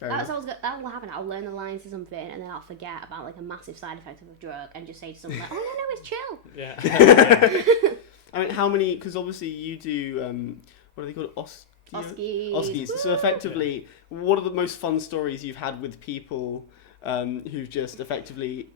That will happen. I'll learn the lines to something and then I'll forget about like a massive side effect of a drug and just say to someone like, oh no, it's chill. Yeah. I mean, how many? Because obviously you do. What are they called? OSCEs. So effectively, what are the most fun stories you've had with people who've just effectively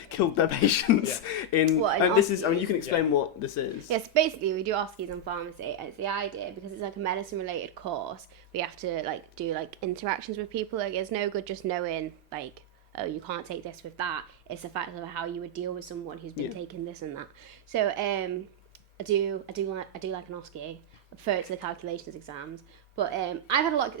killed their patients in? This is. I mean, you can explain what this is. Yes, basically we do OSCEs in pharmacy, and it's the idea because it's like a medicine-related course. We have to like do like interactions with people. Like it's no good just knowing like, oh, you can't take this with that. It's the fact of how you would deal with someone who's been taking this and that. So I do like an OSCE. I prefer it to the calculations exams, but I've had a lot of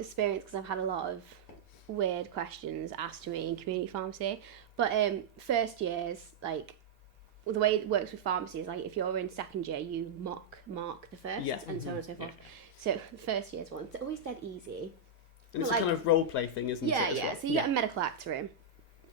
experience because I've had a lot of weird questions asked to me in community pharmacy. But first years, like the way it works with pharmacy is like if you're in second year, you mark the first, and so on and so forth. So the first year's one, it's always dead easy. And it's a kind of role play thing, isn't it? Yeah. So you get a medical actor in,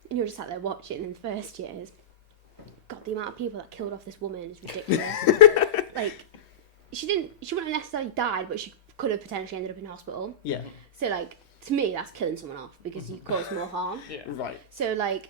and you're just sat there watching. In the first years, God, the amount of people that killed off this woman is ridiculous. Like, she wouldn't have necessarily died, but she could have potentially ended up in hospital. Yeah. So, like, to me, that's killing someone off because you cause more harm. Yeah. Right. So, like,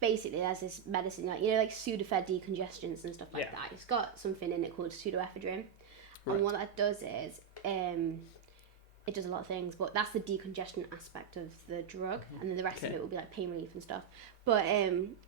basically, there's this medicine, like, you know, like Sudafed decongestants and stuff like that. It's got something in it called pseudoephedrine. Right. And what that does is, it does a lot of things, but that's the decongestion aspect of the drug, and then the rest of it will be like pain relief and stuff. But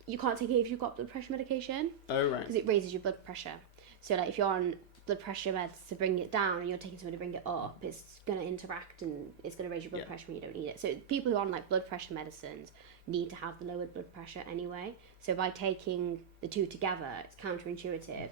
you can't take it if you've got blood pressure medication. Oh, right. Because it raises your blood pressure. So like if you're on blood pressure meds to bring it down and you're taking something to bring it up, it's going to interact and it's going to raise your blood pressure when you don't need it. So people who are on like blood pressure medicines need to have the lowered blood pressure anyway. So by taking the two together, it's counterintuitive.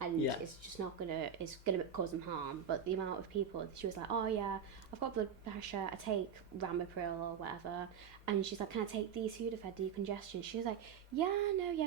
And it's just not it's gonna cause them harm. But the amount of people, she was like, oh yeah, I've got blood pressure, I take Ramipril or whatever, and she's like, can I take these Sudafed decongestion? She was like,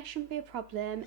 shouldn't be a problem.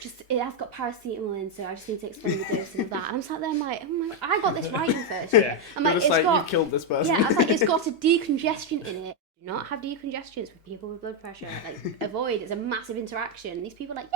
Just it has got paracetamol in, so I just need to explain the dosing of that. And I'm sat there, I'm like, oh my, I got this right in first. I'm like, it's like you've killed this person. Yeah, I was like, it's got a decongestion in it. Do not have decongestants with people with blood pressure. Like, avoid. It's a massive interaction. And these people are like,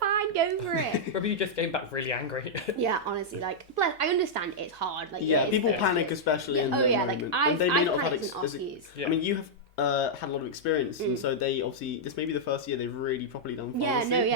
fine, go for it. Probably you just came back really angry. Yeah, honestly, like, I understand it's hard. Like, people panic, especially in the moment. Like, and they may not have had I mean, you have had a lot of experience, and so they obviously, this may be the first year they've really properly done pharmacy.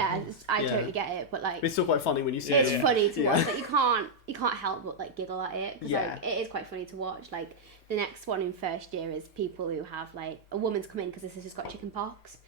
I totally get it, but like, it's still quite funny when you see it. It's funny to watch. Like, you can't help but like giggle at it, because like, it is quite funny to watch. Like, the next one in first year is people who have like, a woman's come in because this has just got chicken pox.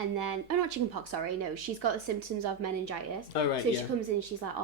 And then, not chicken pox, sorry, no, she's got the symptoms of meningitis. Oh, right, So she comes in, she's like,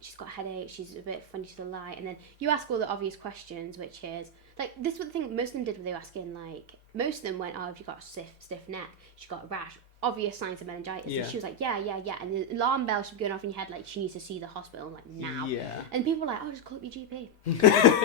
she's got a headache, she's a bit funny to the light. And then you ask all the obvious questions, which is, like, this is what the thing most of them did when they were asking, like, most of them went, have you got a stiff neck? She got a rash. Obvious signs of meningitis. Yeah. And she was like, yeah. And the alarm bell should be going off in your head, like, she needs to see the hospital, like, now. Yeah. And people were like, just call up your GP. I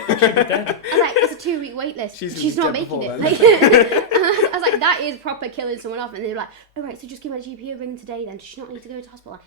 was like, it's a 2-week wait list. She's not making it. Like, I was like, that is proper killing someone off. And they were like, all right, so just give my GP a ring today then. Does she not need to go to hospital? Like,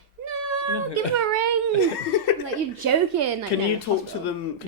no, give him a ring. Like, you're joking. Like, can you talk to them?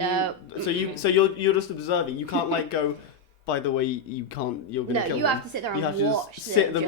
So you're just observing. You can't like go, by the way, you can't. You're gonna kill them. No, you have to sit there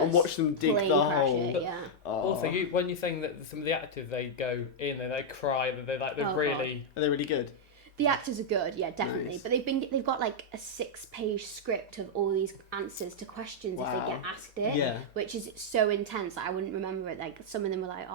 and watch them dig the hole. Also, when you're saying that some of the actors, they go in and they cry, and they're really. Are they really good? The actors are good, yeah, definitely. Nice. But they've got like a 6-page script of all these answers to questions if they get asked it, which is so intense that I wouldn't remember it. Like, some of them were like,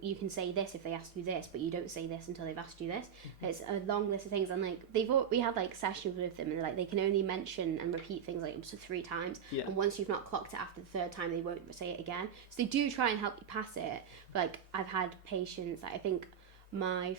you can say this if they ask you this, but you don't say this until they've asked you this. It's a long list of things, and like we had like sessions with them, and like they can only mention and repeat things like up to 3 times, and once you've not clocked it after the 3rd time, they won't say it again. So they do try and help you pass it. But like, I've had patients, like, I think my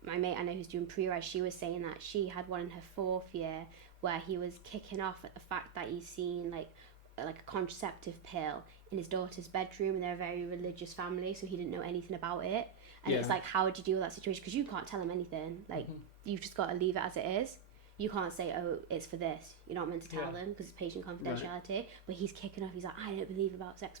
mate I know who's doing pre-reg, she was saying that she had one in her 4th year where he was kicking off at the fact that he's seen like a contraceptive pill in his daughter's bedroom, and they're a very religious family, so he didn't know anything about it. And it's like, how would you deal with that situation? Because you can't tell him anything. Like, you've just got to leave it as it is. You can't say, it's for this. You're not meant to tell them because it's patient confidentiality. Right. But he's kicking off. He's like, I don't believe about sex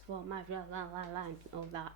before marriage, blah, blah, blah, blah, and all that.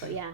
But yeah,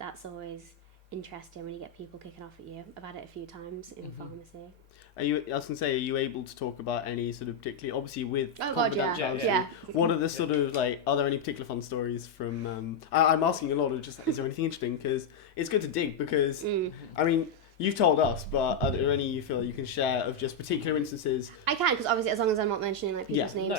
that's always interesting when you get people kicking off at you. I've had it a few times in pharmacy. Are you able to talk about any sort of particularly, obviously with confidentiality, yeah. What are the sort of like, are there any particular fun stories from, I'm asking a lot of just, is there anything interesting? Because it's good to dig, because, I mean, You've told us, but are there any you feel you can share of just particular instances? I can, because obviously as long as I'm not mentioning like people's names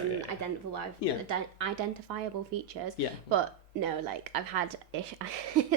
and identifiable features. Yeah. But no, like I've had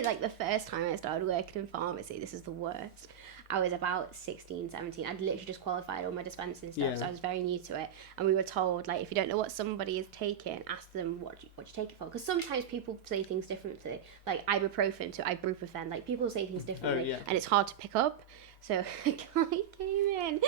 like the first time I started working in pharmacy, this is the worst. I was about 16, 17. I'd literally just qualified all my dispensing stuff, so I was very new to it. And we were told, like, if you don't know what somebody is taking, ask them what you take it for. Because sometimes people say things differently, like ibuprofen to ibuprofen. Like, people say things differently, and it's hard to pick up. So a guy came in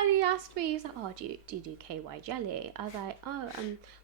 and he asked me, he was like, oh, do you do KY jelly? I was like, oh,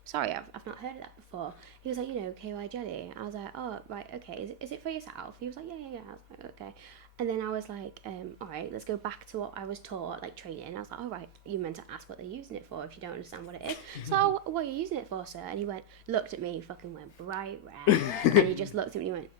sorry, I've not heard of that before. He was like, you know, KY jelly. I was like, oh, right, okay, is it for yourself? He was like, yeah. I was like, okay. And then I was like, all right, let's go back to what I was taught, like training. I was like, all right, you meant to ask what they're using it for if you don't understand what it is. So, what are you using it for, sir? And he looked at me, fucking went bright red. And he just looked at me and he went,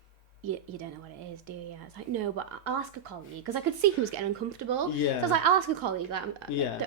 you don't know what it is, do you? I was like, no, but I'll ask a colleague, because I could see he was getting uncomfortable. Yeah. So I was like, I'll ask a colleague, like,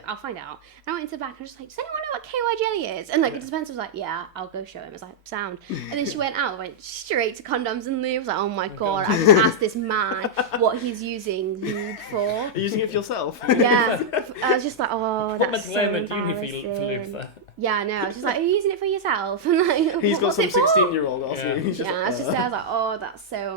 I'll find out. And I went into the back and I was just like, does anyone know what KY jelly is? And like the dispenser was like, yeah, I'll go show him. I was like, sound. And then she went out, went straight to condoms and lube. I was like, oh my god, I just asked this man what he's using lube for. Are you using it for yourself? Yeah. I was just like, oh, that's so embarrassing. For lube, sir? Yeah, no, I was just like, are you using it for yourself? And like, he's got some 16-year-old asking. Yeah, I was like, oh, that's so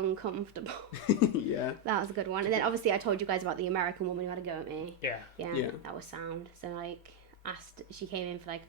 uncomfortable. Yeah. That was a good one. And then obviously I told you guys about the American woman who had a go at me. Yeah. Yeah. That was sound. So like, she came in for like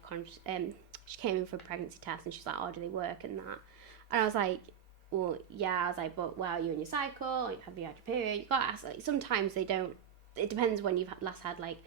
she came in for a pregnancy test and she's like, oh, do they work and that? And I was like, well, yeah. I was like, but well, you're in your cycle, have you had your period? You gotta ask. Like, sometimes they don't. It depends when you've last had like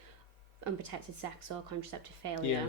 unprotected sex or contraceptive failure. Yeah.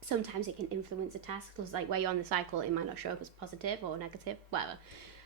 Sometimes it can influence a test, because like where you're on the cycle, it might not show up as positive or negative, whatever.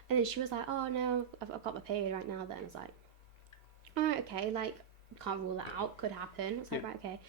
And then she was like, oh no, I've got my period right now then. I was like, all right, okay, like, can't rule that out, could happen. I was like, right, okay.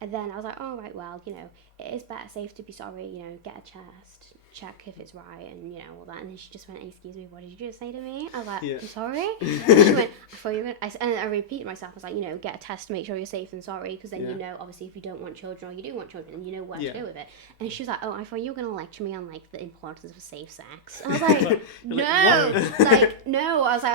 And then I was like, oh, right, well, you know, it is better safe to be sorry, you know, get a test, check if it's right, and, you know, all that. And then she just went, excuse me, what did you just say to me? I was like, I'm sorry? And she went, I thought you were going to... And I repeated myself. I was like, you know, get a test to make sure you're safe and sorry, because then you know, obviously, if you don't want children or you do want children, then you know where to go with it. And she was like, oh, I thought you were going to lecture me on, like, the importance of safe sex. I was like, no. Like, no. I was like,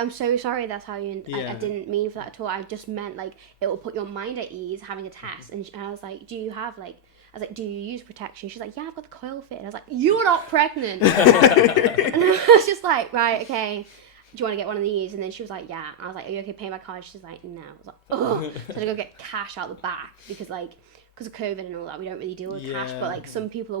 I'm so sorry that's how you... I didn't mean for that at all. I just meant, like, it will put your mind at ease having a test. And I was like, do you have, like... I was like, do you use protection? She's like, yeah, I've got the coil fit. And I was like, you're not pregnant. And I was just like, right, okay. Do you want to get one of these? And then she was like, yeah. I was like, are you okay paying by card? She's like, no. I was like, oh. So I had to go get cash out the back because of COVID and all that, we don't really deal with cash. But like some people are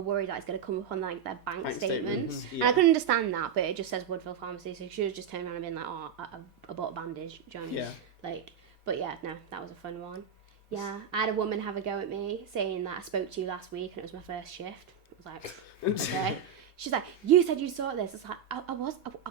worried that it's going to come up on like their bank statements. And I couldn't understand that, but it just says Woodville Pharmacy. So she was just turning around and being like, oh, I bought a bandage. Do you know what I mean? Like, but yeah, no, that was a fun one. Yeah, I had a woman have a go at me saying that I spoke to you last week and it was my first shift. I was like, okay. She's like, you said you saw this. It's like, I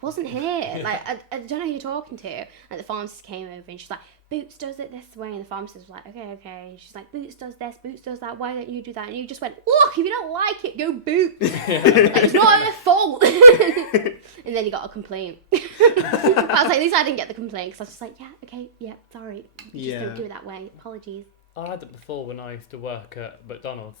wasn't here. Like, I don't know who you're talking to. And the pharmacist came over and she's like, Boots does it this way. And the pharmacist was like, okay. And she's like, Boots does this, Boots does that. Why don't you do that? And you just went, look, if you don't like it, go Boots. Like, it's not your fault. And then he got a complaint. I was like, at least I didn't get the complaint, because I was just like, yeah, okay, yeah, sorry. Just don't do it that way. Apologies. I had it before when I used to work at McDonald's.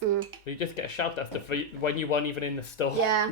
You just get a shout out for when you weren't even in the store. Yeah.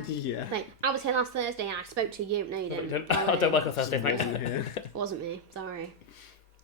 Like, I was here last Thursday and I spoke to you. No, you didn't. I don't work on Thursday, thanks. It wasn't me. Sorry.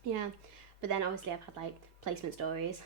Yeah. But then obviously I've had like placement stories.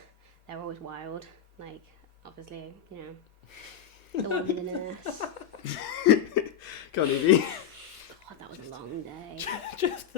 They're always wild. Like, obviously, you know, the one with the nurse. Go on, Evie. God, that was a long day. just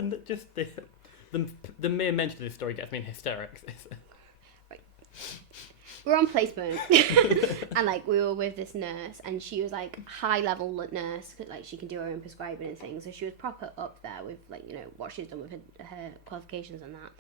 the mere mention of this story gets me in hysterics. Right. We're on placement, and like we were with this nurse, and she was like high level nurse, like she can do her own prescribing and things. So she was proper up there with like, you know, what she's done with her qualifications and that.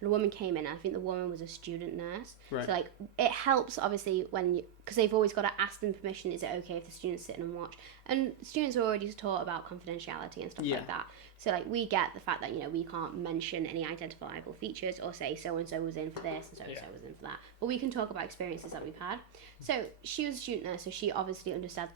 And a woman came in, and I think the woman was a student nurse. Right. So like it helps obviously when because they've always got to ask them permission. Is it okay if the students sit in and watch? And students are already taught about confidentiality and stuff like that. So like we get the fact that, you know, we can't mention any identifiable features or say so and so was in for this and so and so was in for that. But we can talk about experiences that we've had. So she was a student nurse, so she obviously understood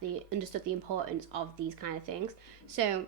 the importance of these kind of things. So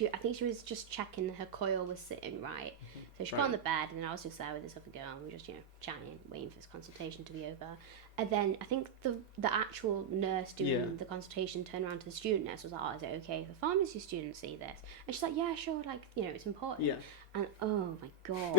I think she was just checking her coil was sitting right. So she got on the bed, and then I was just there with this other girl, and we were just, chatting, waiting for this consultation to be over. And then I think the actual nurse doing the consultation turned around to the student nurse, was like, oh, is it okay if a pharmacy student see this? And she's like, yeah, sure, like, it's important. Yeah. And oh my god.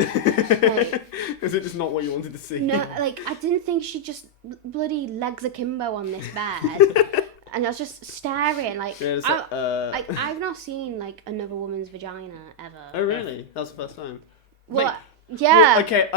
Is it just not what you wanted to see? No, like, I didn't think she just bloody legs akimbo on this bed. And I was just staring, like, I've not seen, like, another woman's vagina ever. Oh, really? That was the first time? Well, yeah. Well, okay,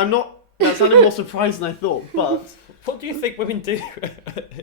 that sounded more surprised than I thought, but... What do you think women do?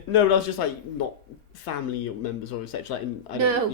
No, but I was just, like, not family members or such, like, No.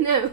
No.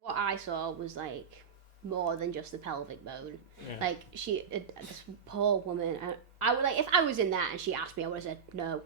What I saw was, like, more than just the pelvic bone. Yeah. Like, this poor woman, I would, like, if I was in there and she asked me, I would have said no.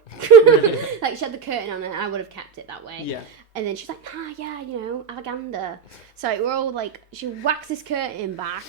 Like, she had the curtain on, and I would have kept it that way. Yeah. And then she's like, have a gander. So we're all like, she whacks this curtain back,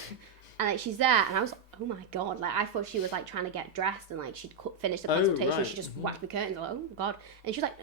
and like she's there, and I was like, oh my god, like I thought she was like trying to get dressed, and like she'd finished the consultation, right. She just whacked the curtains, like, oh god, and she's like,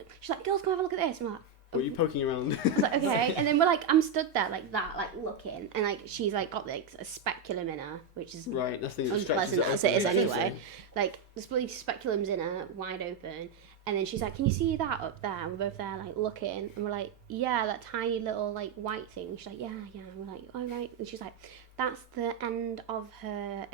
girls, come have a look at this. And I'm like, what are you poking around? I was like, okay. And then we're like, I'm stood there like that, like looking, and like she's like got like a speculum in her, which is right. That's the unpleasant as it is anyway. Like this bloody speculum's in her, wide open, and then she's like, can you see that up there? And we're both there like looking, and we're like, yeah, that tiny little like white thing. She's like, yeah. And we're like, all right. And she's like, that's the end of her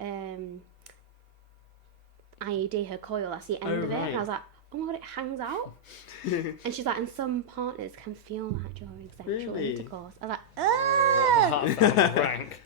IUD, her coil. That's the end of it. Right. And I was like, oh my god, it hangs out. And she's like, and some partners can feel that during sexual intercourse. I was like, That's rank.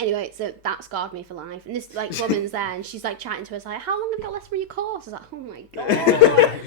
Anyway, so that scarred me for life. And this like woman's there, and she's like chatting to us like, how long have you got left for your course? I was like, oh my god,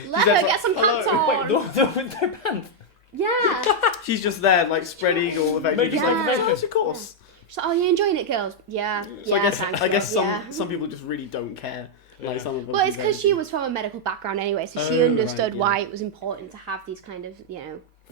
let her get some pants on. Wait, the one with no pants? Yeah. She's just there like spread eagle, effectively. Just like, how's your course? She's like, oh, you enjoying it, girls? Yeah. So I guess some people just really don't care. Like some of them. Well, it's because she was from a medical background anyway, so she understood why it was important to have these kind of,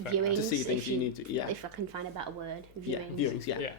viewings. To see things you need to, If I can find a better word. Viewings. Yeah.